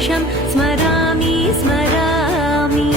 वेङ्कटेशं स्मरामि स्मरामि।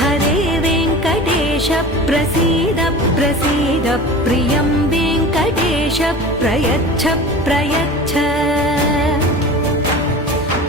हरे वेङ्कटेश प्रसीद प्रसीद प्रियं वेङ्कटेश प्रयच्छ प्रयच्छ।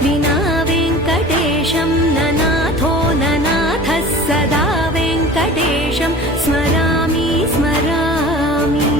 विना वेङ्कटेशं ननाथो ननाथः सदा वेङ्कटेशं स्मरामि स्मरामि।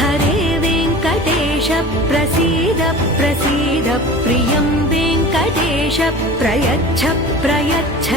हरे वेङ्कटेश प्रसीद प्रसीद प्रियं वेङ्कटेश प्रयच्छ प्रयच्छ।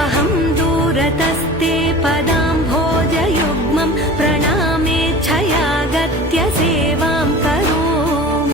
अहं दूरतस्ते पदा